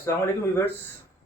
अस्सलाम वालेकुम व्यूअर्स।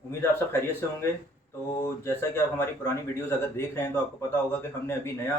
उम्मीद है आप सब खैरियत से होंगे। तो जैसा कि आप हमारी पुरानी वीडियोस अगर देख रहे हैं तो आपको पता होगा कि हमने अभी नया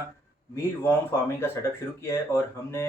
मील वॉर्म फार्मिंग का सेटअप शुरू किया है और हमने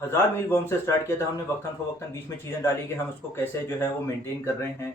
1000 मील वॉर्म से स्टार्ट किया था। हमने वक्तन फ़वक्तन बीच में चीज़ें डाली कि हम उसको कैसे जो है वो मेंटेन कर रहे हैं,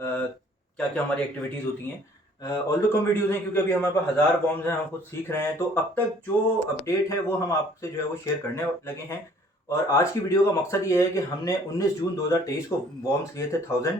क्या क्या हमारी एक्टिविटीज़ होती हैं। ऑल दो कम वीडियोज़ हैं क्योंकि अभी हमारे पास 1000 वॉर्म्स हैं, हम खुद सीख रहे हैं। तो अब तक जो अपडेट है वो हम आपसे जो है वो शेयर करने लगे हैं। और आज की वीडियो का मकसद ये है कि हमने 19 जून 2023 को वॉर्म्स लिए थे 1000,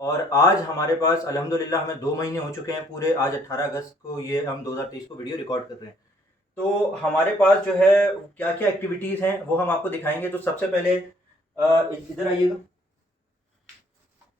और आज हमारे पास अल्हम्दुलिल्लाह हमें 2 महीने हो चुके हैं पूरे। आज 18 अगस्त को ये हम 2023 को वीडियो रिकॉर्ड कर रहे हैं। तो हमारे पास जो है क्या क्या एक्टिविटीज़ हैं वो हम आपको दिखाएंगे। तो सबसे पहले इधर आइएगा।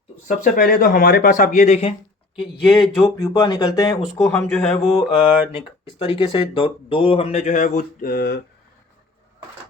तो सबसे पहले तो हमारे पास आप ये देखें कि ये जो प्यूपा निकलते हैं उसको हम जो है वो इस तरीके से दो हमने जो है वो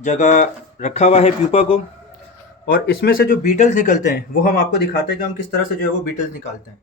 जगह रखा हुआ है प्यूपा को, और इसमें से जो बीटल्स निकलते हैं वो हम आपको दिखाते हैं कि हम किस तरह से जो है वो बीटल्स निकालते हैं।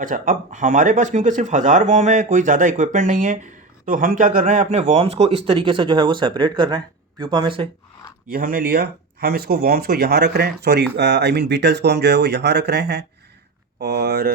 अच्छा, अब हमारे पास क्योंकि सिर्फ 1000 वॉर्म है, कोई ज़्यादा इक्विपमेंट नहीं है, तो हम क्या कर रहे हैं, अपने वॉर्म्स को इस तरीके से जो है वो सेपरेट कर रहे हैं प्यूपा में से। ये हमने लिया, हम इसको वॉर्म्स को यहाँ रख रहे हैं, सॉरी आई मीन बीटल्स को हम जो है वो यहाँ रख रहे हैं। और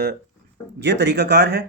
ये तरीक़ाकार है,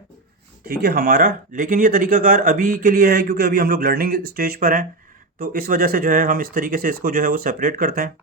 ठीक है हमारा। लेकिन ये तरीक़ाकार अभी के लिए है क्योंकि अभी हम लोग लर्निंग स्टेज पर हैं, तो इस वजह से जो है हम इस तरीके से इसको जो है वो सेपरेट करते हैं।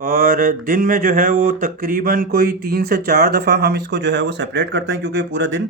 और दिन में जो है वो तकरीबन कोई 3 से 4 दफ़ा हम इसको जो है वो सेपरेट करते हैं क्योंकि पूरा दिन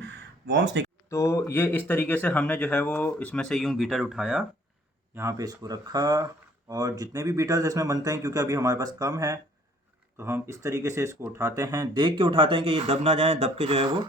वॉर्म्स निकल। तो ये इस तरीके से हमने जो है वो इसमें से यूँ बीटर उठाया, यहाँ पे इसको रखा, और जितने भी बीटल्स इसमें बनते हैं क्योंकि अभी हमारे पास कम है तो हम इस तरीके से इसको उठाते हैं, देख के उठाते हैं कि ये दब ना जाए, दब के जो है वो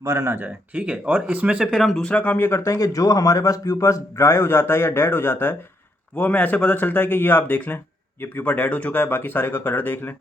मर ना जाए, ठीक है। और इसमें से फिर हम दूसरा काम ये करते हैं कि जो हमारे पास प्यूपस ड्राई हो जाता है या डेड हो जाता है वो हमें ऐसे पता चलता है कि ये आप देख लें, ये प्यूपा डेड हो चुका है, बाकी सारे का कलर देख लें,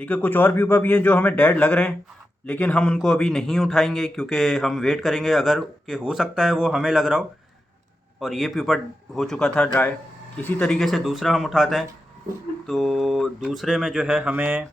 ठीक है। कुछ और प्यूपा भी हैं जो हमें डेड लग रहे हैं, लेकिन हम उनको अभी नहीं उठाएंगे क्योंकि हम वेट करेंगे, अगर कि हो सकता है वो हमें लग रहा हो। और ये प्यूपा हो चुका था ड्राई। इसी तरीके से दूसरा हम उठाते हैं, तो दूसरे में जो है हमें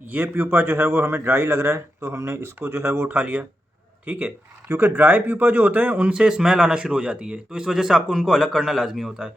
ये प्यूपा जो है वो हमें ड्राई लग रहा है, तो हमने इसको जो है वो उठा लिया, ठीक है। क्योंकि ड्राई प्यूपा जो होते हैं उनसे स्मेल आना शुरू हो जाती है, तो इस वजह से आपको उनको अलग करना लाजमी होता है।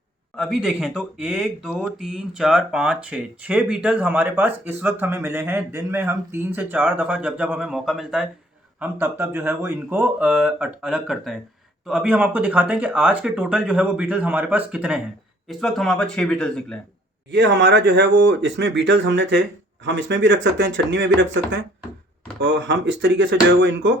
अभी देखें तो 1 2 3 4 5 6 बीटल्स हमारे पास इस वक्त हमें मिले हैं। दिन में हम 3 से 4 दफ़ा जब जब हमें मौका मिलता है हम तब तब जो है वो इनको अलग करते हैं। तो अभी हम आपको दिखाते हैं कि आज के टोटल जो है वो बीटल्स हमारे पास कितने हैं। इस वक्त हमारे पास 6 बीटल्स निकले हैं। ये हमारा जो है वो इसमें बीटल्स हमने थे, हम इसमें भी रख सकते हैं, छन्नी में भी रख सकते हैं, और हम इस तरीके से जो है वो इनको,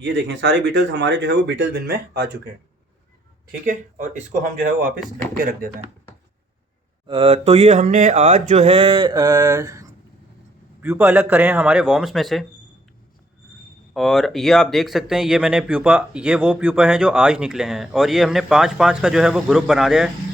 ये देखें सारे बीटल्स हमारे जो है वो बीटल बिन में आ चुके हैं, ठीक है। और इसको हम जो है वो वापस ढक के रख देते हैं। तो ये हमने आज जो है प्यूपा अलग करे हैं हमारे वॉर्म्स में से, और ये आप देख सकते हैं, ये मैंने प्यूपा, ये वो प्यूपा हैं जो आज निकले हैं, और ये हमने 5-5 का जो है वो ग्रुप बना दिया है।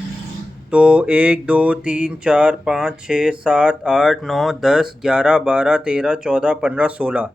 तो 1 2 3 4 5 6 7 8 9 10 11 12 13 14 15 16,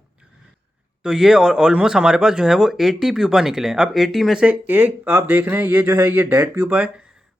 तो ये ऑलमोस्ट हमारे पास जो है वो 80 प्यूपा निकले हैं। अब 80 में से एक आप देख रहे हैं, ये जो है ये डेड प्यूपा है,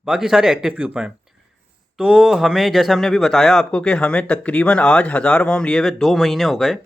बाकी सारे एक्टिव प्यूपा हैं। तो हमें, जैसे हमने अभी बताया आपको कि हमें तकरीबन आज 1000 वॉर्म लिए हुए 2 महीने हो गए।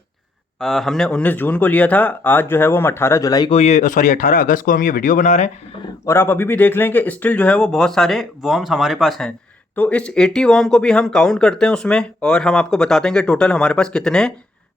हमने 19 जून को लिया था, आज जो है वो हम 18 जुलाई को, ये सॉरी 18 अगस्त को हम ये वीडियो बना रहे हैं। और आप अभी भी देख लें कि स्टिल जो है वो बहुत सारे वॉर्म्स हमारे पास हैं। तो इस 80 वॉर्म को भी हम काउंट करते हैं उसमें, और हम आपको बताते हैं कि टोटल हमारे पास कितने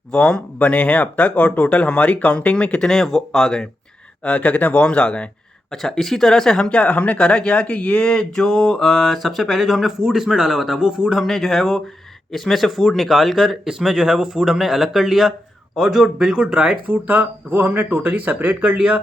वॉर्म बने हैं अब तक, और टोटल हमारी काउंटिंग में कितने आ गए, क्या कहते हैं, वॉर्म्स आ गए। अच्छा, इसी तरह से हमने करा क्या कि ये जो सबसे पहले जो हमने फूड इसमें डाला हुआ था, वो फूड हमने जो है वो इसमें से फूड निकाल कर इसमें जो है वो फूड हमने अलग कर लिया, और जो बिल्कुल ड्राइड फूड था वो हमने टोटली सेपरेट कर लिया।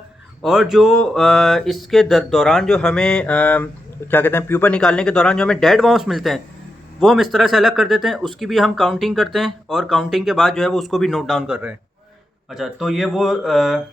और जो इसके दौरान जो हमें क्या कहते हैं, प्यूपा निकालने के दौरान जो हमें डेड वॉर्म्स मिलते हैं वो हम इस तरह से अलग कर देते हैं, उसकी भी हम काउंटिंग करते हैं, और काउंटिंग के बाद जो है वो उसको भी नोट डाउन कर रहे हैं। अच्छा, तो ये वो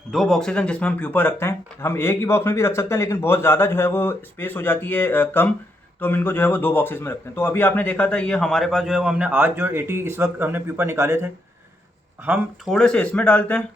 2 बॉक्सेस हैं जिसमें हम प्यूपा रखते हैं। हम एक ही बॉक्स में भी रख सकते हैं, लेकिन बहुत ज़्यादा जो है वो स्पेस हो जाती है कम, तो हम इनको जो है वो 2 बॉक्सेस में रखते हैं। तो अभी आपने देखा था, ये हमारे पास जो है वो हमने आज जो 80 इस वक्त हमने प्यूपा निकाले थे, हम थोड़े से इसमें डालते हैं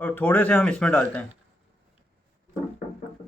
और थोड़े से हम इसमें डालते हैं।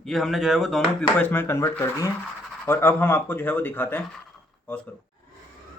ये हमने जो है वो दोनों प्यूपा इसमें कन्वर्ट कर दिए हैं, और अब हम आपको जो है वो दिखाते हैं। पॉज करो।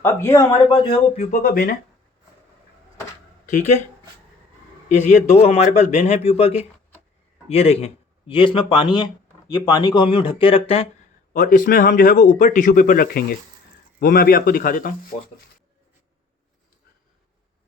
अब ये हमारे पास जो है वो प्यूपा का बिन है, ठीक है। ये 2 हमारे पास बिन है प्यूपा के, ये देखें, ये इसमें पानी है, ये पानी को हम यूँ ढक के रखते हैं, और इसमें हम जो है वो ऊपर टिश्यू पेपर रखेंगे, वो मैं अभी आपको दिखा देता हूँ। पॉज कर।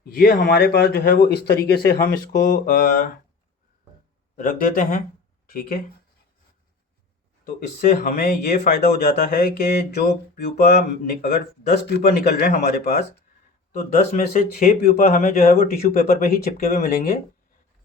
ये हमारे पास जो है वो इस तरीके से हम इसको रख देते हैं, ठीक है। तो इससे हमें ये फ़ायदा हो जाता है कि जो प्यूपा अगर 10 प्यूपा निकल रहे हैं हमारे पास, तो 10 में से 6 प्यूपा हमें जो है वो टिश्यू पेपर पे ही चिपके हुए मिलेंगे,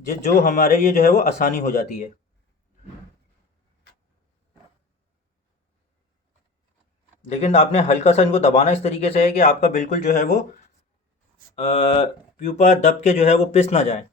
जो हमारे लिए जो है वो आसानी हो जाती है। लेकिन आपने हल्का सा इनको दबाना इस तरीके से है कि आपका बिल्कुल जो है वो प्यूपा दब के जो है वो पिस ना जाए।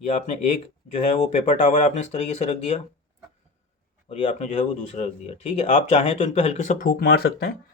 ये आपने एक जो है वो पेपर टावर आपने इस तरीके से रख दिया, और ये आपने जो है वो दूसरा रख दिया, ठीक है। आप चाहें तो इन पर हल्के से फूंक मार सकते हैं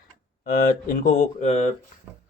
इनको वो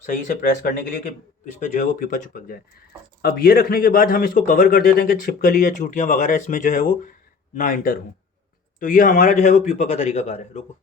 सही से प्रेस करने के लिए कि इस पर जो है वो प्यूपा चिपक जाए। अब ये रखने के बाद हम इसको कवर कर देते हैं कि छिपकली या चूटियाँ वगैरह इसमें जो है वो ना इंटर हों। तो ये हमारा जो है वो प्यूपा का तरीकाकार है। रुको।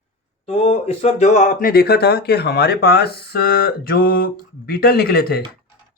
तो इस वक्त जो आपने देखा था कि हमारे पास जो बीटल निकले थे,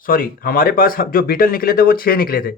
सॉरी, हमारे पास जो बीटल निकले थे वो 6 निकले थे।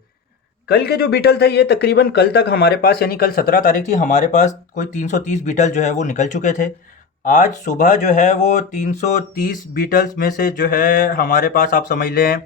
कल के जो बीटल थे ये तकरीबन कल तक हमारे पास, यानी कल 17 तारीख थी, हमारे पास कोई 330 बीटल जो है वो निकल चुके थे। आज सुबह जो है वो 330 बीटल्स में से जो है हमारे पास आप समझ लें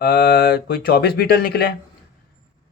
कोई 24 बीटल निकले हैं।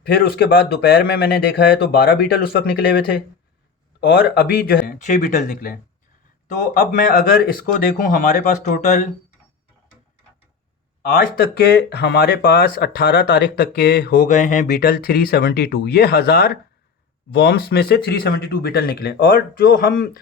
फिर उसके बाद दोपहर में मैंने देखा है तो 12 बीटल उस वक्त निकले हुए थे, और अभी जो है 6 बीटल निकले हैं। तो अब मैं अगर इसको देखूं, हमारे पास टोटल आज तक के हमारे पास 18 तारीख तक के हो गए हैं बीटल 372। ये 1000 वॉर्म्स में से 372 बीटल निकले। और जो हम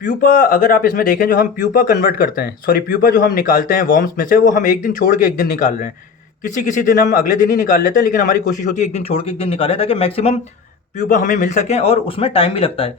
प्यूपा, अगर आप इसमें देखें, जो हम प्यूपा कन्वर्ट करते हैं, सॉरी, प्यूपा जो हम निकालते हैं वॉर्म्स में से, वो हम एक दिन छोड़ के एक दिन निकाल रहे हैं। किसी किसी दिन हम अगले दिन ही निकाल लेते हैं, लेकिन हमारी कोशिश होती है एक दिन छोड़ के एक दिन निकालें, ताकि मैक्सिमम प्यूपा हमें मिल सकें, और उसमें टाइम भी लगता है।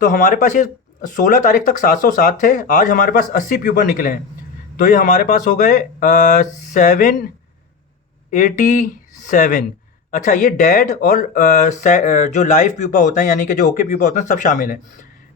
तो हमारे पास ये 16 तारीख तक 707 थे, आज हमारे पास 80 प्यूपा निकले हैं। तो ये हमारे पास हो गए 787। अच्छा, ये डेड और जो लाइव प्यूपा होते हैं, यानी कि जो ओके प्यूपा होते हैं, सब शामिल हैं।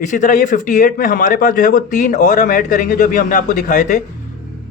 इसी तरह ये 58 में हमारे पास जो है वो 3 और हम ऐड करेंगे जो अभी हमने आपको दिखाए थे।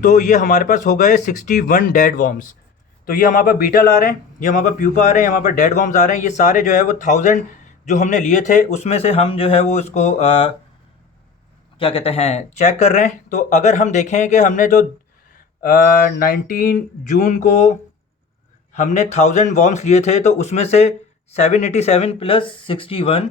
तो ये हमारे पास हो गए 61 डेड वॉर्म्स। तो ये हमारे पास बीटल आ रहे हैं, ये हमारे पास प्यूपा आ रहे हैं, हमारे पास डेड वॉर्म्स आ रहे हैं। ये सारे जो है वो 1000 जो हमने लिए थे उसमें से हम जो है वो इसको क्या कहते हैं, चेक कर रहे हैं। तो अगर हम देखें कि हमने जो 19 जून को हमने 1000 वॉर्म्स लिए थे, तो उसमें से 787 प्लस 61,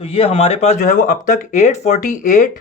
तो ये हमारे पास जो है वो अब तक 848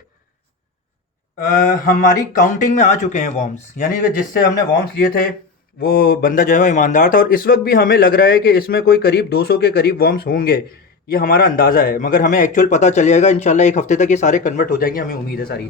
हमारी काउंटिंग में आ चुके हैं वॉर्म्स। यानी कि जिससे हमने वॉर्म्स लिए थे वो बंदा जो है वो ईमानदार था, और इस वक्त भी हमें लग रहा है कि इसमें कोई करीब 200 के करीब वॉर्म्स होंगे। ये हमारा अंदाज़ा है, मगर हमें एक्चुअल पता चल जाएगा इंशाल्लाह। एक हफ्ते तक ये सारे कन्वर्ट हो जाएंगे, हमें उम्मीद है सारी।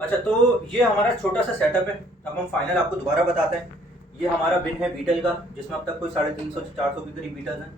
अच्छा, तो ये हमारा छोटा सा सेटअप है। अब हम फाइनल आपको दोबारा बताते हैं। ये हमारा बिन है बीटल का, जिसमें अब तक कोई 350 से 400 के करीब बीटल्स हैं।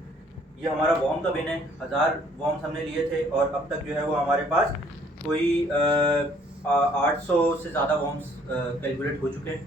ये हमारा वॉर्म का बिन है, 1000 वॉर्म्स हमने लिए थे, और अब तक जो है वो हमारे पास कोई 800 से ज़्यादा वॉर्म्स कैलकुलेट हो चुके हैं।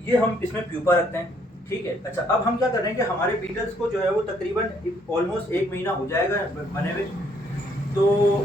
ये हम इसमें प्यूपा रखते हैं, ठीक है। अच्छा, अब हम क्या कर रहे हैं कि हमारे बीटल्स को जो है वो तकरीबन ऑलमोस्ट 1 महीना हो जाएगा बने हुए। तो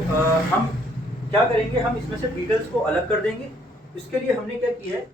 हम क्या करेंगे, हम इसमें से बीटल्स को अलग कर देंगे। इसके लिए हमने क्या किया है,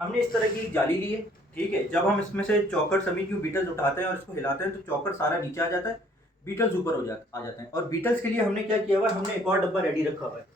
हमने इस तरह की जाली ली है, ठीक है। जब हम इसमें से चौकट समेत यूँ बीटल्स उठाते हैं और इसको हिलाते हैं, तो चौकट सारा नीचे आ जाता है, बीटल्स ऊपर आ जाते हैं। और बीटल्स के लिए हमने क्या किया हुआ है, हमने एक और डब्बा रेडी रखा हुआ है।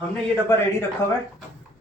हमने ये डब्बा रेडी रखा हुआ है,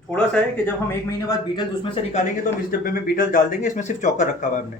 थोड़ा सा है कि जब हम 1 महीने बाद बीटल्स उसमें से निकालेंगे तो हम इस डब्बे में बीटल्स डाल देंगे। इसमें सिर्फ चौकर रखा हुआ है हमने,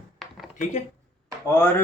ठीक है। और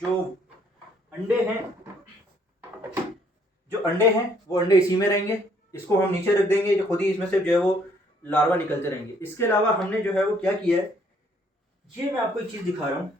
जो अंडे हैं वो अंडे इसी में रहेंगे। इसको हम नीचे रख देंगे, जो खुद ही इसमें से जो है वो लार्वा निकलते रहेंगे। इसके अलावा हमने जो है वो क्या किया है, ये मैं आपको एक चीज़ दिखा रहा हूँ।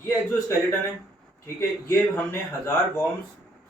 ये एक्सोस्केलेटन है, ठीक है। ये हमने 1000 वॉर्म्स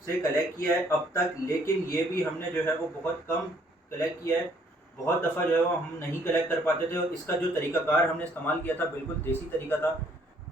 से कलेक्ट किया है अब तक, लेकिन ये भी हमने जो है वो बहुत कम कलेक्ट किया है। बहुत दफ़ा जो है वो हम नहीं कलेक्ट कर पाते थे, और इसका जो तरीकाकार हमने इस्तेमाल किया था बिल्कुल देसी तरीका था।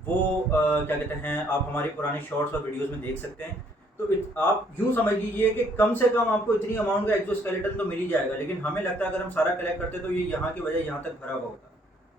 वो क्या कहते हैं, आप हमारे पुराने शॉर्ट्स और वीडियोज़ में देख सकते हैं। तो आप यूँ समझ लीजिए कि कम से कम आपको इतनी अमाउंट का एक्सोस्केलेटन तो मिल ही जाएगा, लेकिन हमें लगता है अगर हम सारा कलेक्ट करते तो ये यहाँ की वजह यहाँ तक भरा हुआ होता,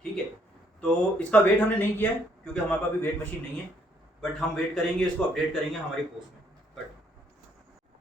ठीक है। तो इसका वेट हमने नहीं किया है क्योंकि हमारे पास अभी वेट मशीन नहीं है, बट हम वेट करेंगे, इसको अपडेट करेंगे हमारी पोस्ट में। बट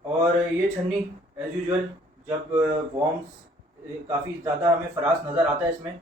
और ये छन्नी एज़ यूजुअल, जब वॉर्म्स काफ़ी ज़्यादा हमें फरास नज़र आता है इसमें,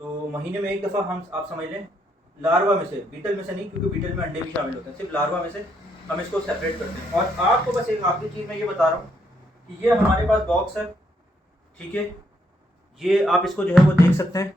तो महीने में एक दफ़ा हम, आप समझ लें, लार्वा में से, बीटल में से नहीं, क्योंकि बीटल में अंडे भी शामिल होते हैं, सिर्फ लार्वा में से हम इसको सेपरेट करते हैं। और आपको बस एक आखिरी चीज़ मैं ये बता रहा हूँ कि ये हमारे पास बॉक्स है, ठीक है, ये आप इसको जो है वो देख सकते हैं।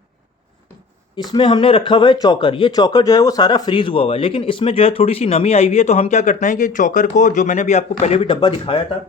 इसमें हमने रखा हुआ है चॉकर। ये चॉकर जो है वो सारा फ्रीज़ हुआ हुआ है, लेकिन इसमें जो है थोड़ी सी नमी आई हुई है। तो हम क्या करते हैं कि चॉकर को, जो मैंने भी आपको पहले भी डब्बा दिखाया था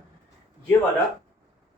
ये वाला,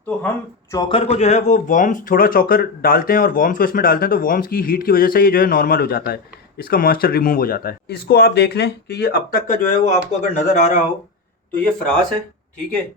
तो हम चॉकर को जो है वो वॉर्म्स, थोड़ा चॉकर डालते हैं और वॉर्म्स को इसमें डालते हैं, तो वॉर्म्स की हीट की वजह से ये जो है नॉर्मल हो जाता है, इसका मॉइस्चर रिमूव हो जाता है। इसको आप देख लें कि ये अब तक का जो है वो आपको अगर नज़र आ रहा हो तो ये फ्रास है, ठीक है।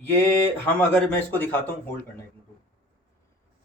ये हम, अगर मैं इसको दिखाता हूँ, होल्ड करना है,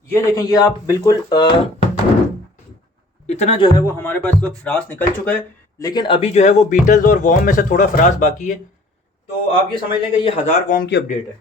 ये देखें, ये आप बिल्कुल इतना जो है वो हमारे पास इस वक्त फ्रास निकल चुका है, लेकिन अभी जो है वो बीटल्स और वॉर्म में से थोड़ा फ्रास बाकी है। तो आप ये समझ लें कि ये 1000 वॉर्म की अपडेट है।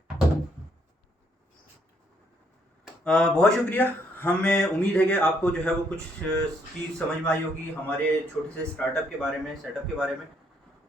बहुत शुक्रिया। हमें उम्मीद है कि आपको जो है वो कुछ चीज़ समझ में आई होगी हमारे छोटे से स्टार्टअप के बारे में, सेटअप के बारे में।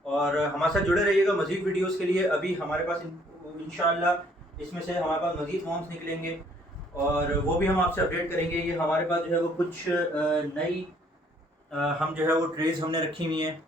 और हमारे साथ जुड़े रहिएगा मज़ीद वीडियोस के लिए। अभी हमारे पास इंशाल्लाह इसमें से हमारे पास मज़ीद फॉर्म्स निकलेंगे और वो भी हम आपसे अपडेट करेंगे। ये हमारे पास जो है वो कुछ नई हम जो है वो ट्रेज़ हमने रखी हुई हैं,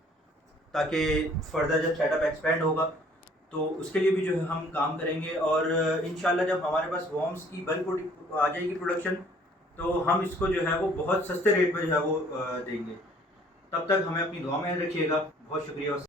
ताकि फर्दर जब सेटअप एक्सपेंड होगा तो उसके लिए भी जो है हम काम करेंगे। और इंशाल्लाह जब हमारे पास वॉर्म्स की बल्क आ जाएगी प्रोडक्शन, तो हम इसको जो है वो बहुत सस्ते रेट में जो है वो देंगे। तब तक हमें अपनी दुआ में रखिएगा। बहुत शुक्रिया।